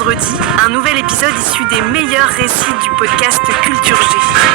vendredi, un nouvel épisode issu des meilleurs récits du podcast Culture G.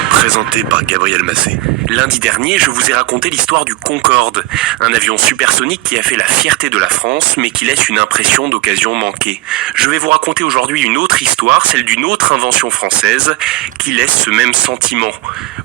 Présenté par Gabriel Massé. Lundi dernier, je vous ai raconté l'histoire du Concorde, un avion supersonique qui a fait la fierté de la France, mais qui laisse une impression d'occasion manquée. Je vais vous raconter aujourd'hui une autre histoire, celle d'une autre invention française, qui laisse ce même sentiment.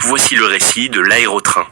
Voici le récit de l'aérotrain.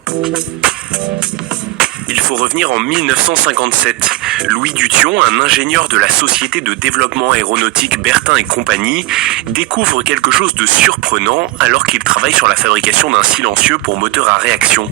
Il faut revenir en 1957. Louis Dution, un ingénieur de la société de développement aéronautique Bertin et compagnie, découvre quelque chose de surprenant alors qu'il travaille sur la fabrication d'un silencieux pour moteur à réaction.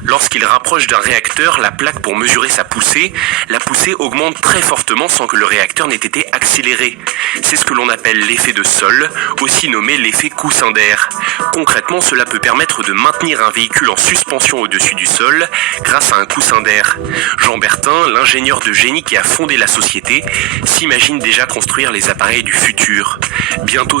Lorsqu'il rapproche d'un réacteur la plaque pour mesurer sa poussée, la poussée augmente très fortement sans que le réacteur n'ait été accéléré. C'est ce que l'on appelle l'effet de sol, aussi nommé l'effet coussin d'air. Concrètement, cela peut permettre de maintenir un véhicule en suspension au-dessus du sol grâce à un coussin d'air. Jean Bertin, l'ingénieur de génie qui a fondé la société, s'imagine déjà construire les appareils du futur. Bientôt,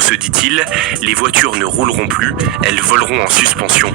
se dit-il, les voitures ne rouleront plus, elles voleront en suspension.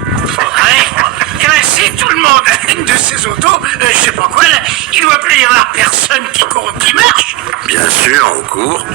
Si tout le monde a une de ces autos, je sais pas quoi, là, il doit plus y avoir personne qui court ou qui marche. Bien sûr, on court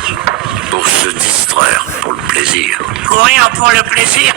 pour se distraire, pour le plaisir. Courir pour le plaisir,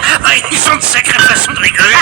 ils ont de sacrées façons de rigoler.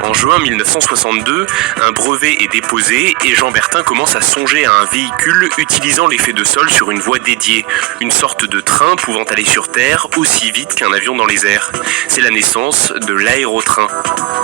En juin 1962, un brevet est déposé et Jean Bertin commence à songer à un véhicule utilisant l'effet de sol sur une voie dédiée, une sorte de train pouvant aller sur Terre aussi vite qu'un avion dans les airs. C'est la naissance de l'aérotrain.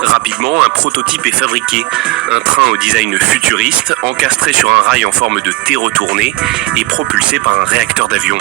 Rapidement, un prototype est fabriqué, un train au design futuriste, encastré sur un rail en forme de T retourné et propulsé par un réacteur d'avion.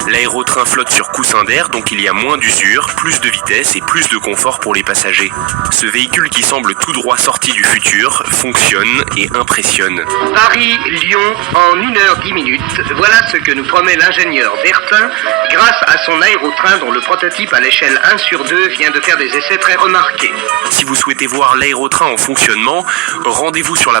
L'aérotrain flotte sur coussin d'air, donc il y a moins d'usure, plus de vitesse et plus de confort pour les passagers. Ce véhicule qui semble tout droit sorti du futur, fonctionne et impressionne. Paris-Lyon en 1h10. Voilà ce que nous promet l'ingénieur Bertin grâce à son aérotrain dont le prototype à l'échelle 1/2 vient de faire des essais très remarqués. Si vous souhaitez voir l'aérotrain en fonctionnement, rendez-vous sur la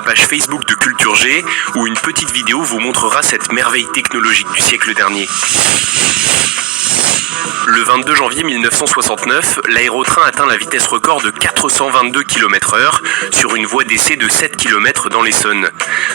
page Facebook de Culture G où une petite vidéo vous montrera cette merveille technologique du siècle dernier. Le 22 janvier 1969, l'aérotrain atteint la vitesse record de 422 km/h sur une voie d'essai de 7 km dans l'Essonne.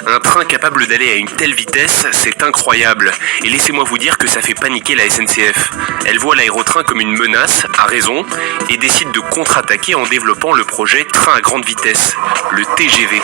Un train capable d'aller à une telle vitesse, c'est incroyable. Et laissez-moi vous dire que ça fait paniquer la SNCF. Elle voit l'aérotrain comme une menace, à raison, et décide de contre-attaquer en développant le projet Train à grande vitesse, le TGV.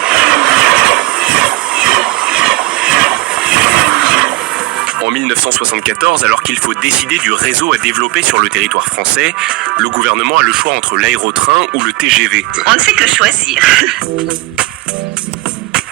En 1974, alors qu'il faut décider du réseau à développer sur le territoire français, le gouvernement a le choix entre l'aérotrain ou le TGV. On ne sait que choisir.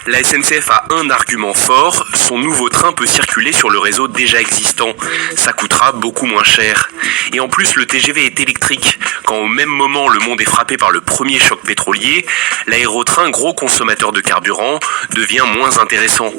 La SNCF a un argument fort, son nouveau train peut circuler sur le réseau déjà existant. Ça coûtera beaucoup moins cher. Et en plus, le TGV est électrique. Quand au même moment le monde est frappé par le premier choc pétrolier, l'aérotrain, gros consommateur de carburant, devient moins intéressant.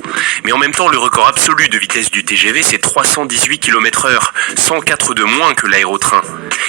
Mais en même temps, le record absolu de vitesse du TGV, c'est 318 km/h, 104 de moins que l'aérotrain.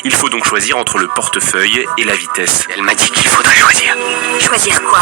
Il faut donc choisir entre le portefeuille et la vitesse. Elle m'a dit qu'il faudrait choisir. Choisir quoi?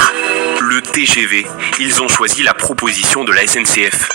Le TGV. Ils ont choisi la proposition de la SNCF.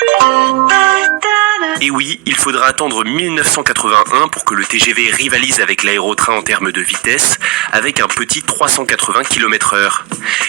Et oui, il faudra attendre 1981 pour que le TGV rivalise avec l'aérotrain en termes de vitesse, avec un petit 380 km/h.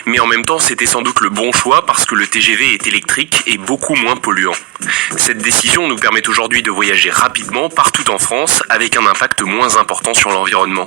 Mais en même temps, c'était sans doute le bon choix parce que le TGV est électrique et beaucoup moins polluant. Cette décision nous permet aujourd'hui de voyager rapidement partout en France avec un impact moins important sur l'environnement.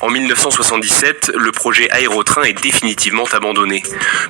En 1977, le projet aérotrain est définitivement abandonné.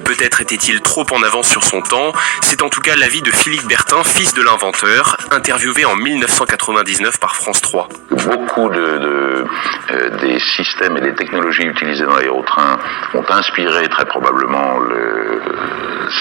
Peut-être était-il trop en avance sur son temps, c'est en tout cas l'avis de Philippe Bertin, fils de l'inventeur, interviewé en 1999 par France 3. Beaucoup des systèmes et des technologies utilisées dans l'aérotrain ont inspiré très probablement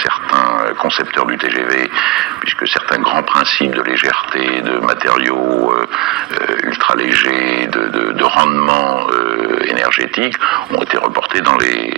certains concepteurs du TGV, puisque certains grands principes de légèreté, de matériaux ultra légers, de rendement énergétique ont été reportés dans les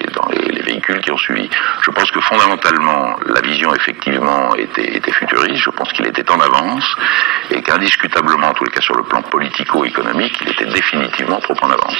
véhicules qui ont suivi. Je pense que fondamentalement, la vision effectivement était futuriste, je pense qu'il était en avance, et qu'indiscutablement, en tous les cas sur le plan politico-économique, il était définitivement trop en avance.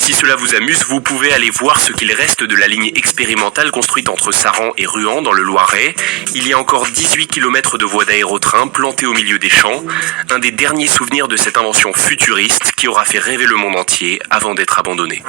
Si cela vous amuse, vous pouvez aller voir ce qu'il reste de la ligne expérimentale construite entre Saran et Ruan dans le Loiret. Il y a encore 18 km de voies d'aérotrain plantées au milieu des champs, un des derniers souvenirs de cette invention futuriste qui aura fait rêver le monde entier avant d'être abandonnée.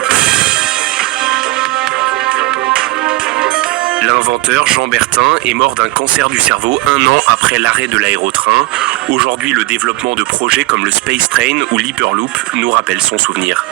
L'inventeur, Jean Bertin, est mort d'un cancer du cerveau 1 an après l'arrêt de l'aérotrain. Aujourd'hui, le développement de projets comme le Space Train ou l'Hyperloop nous rappelle son souvenir.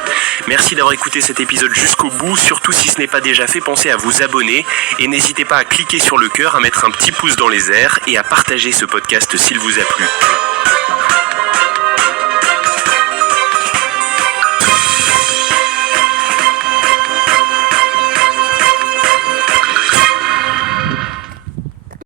Merci d'avoir écouté cet épisode jusqu'au bout. Surtout si ce n'est pas déjà fait, pensez à vous abonner et n'hésitez pas à cliquer sur le cœur, à mettre un petit pouce dans les airs et à partager ce podcast s'il vous a plu.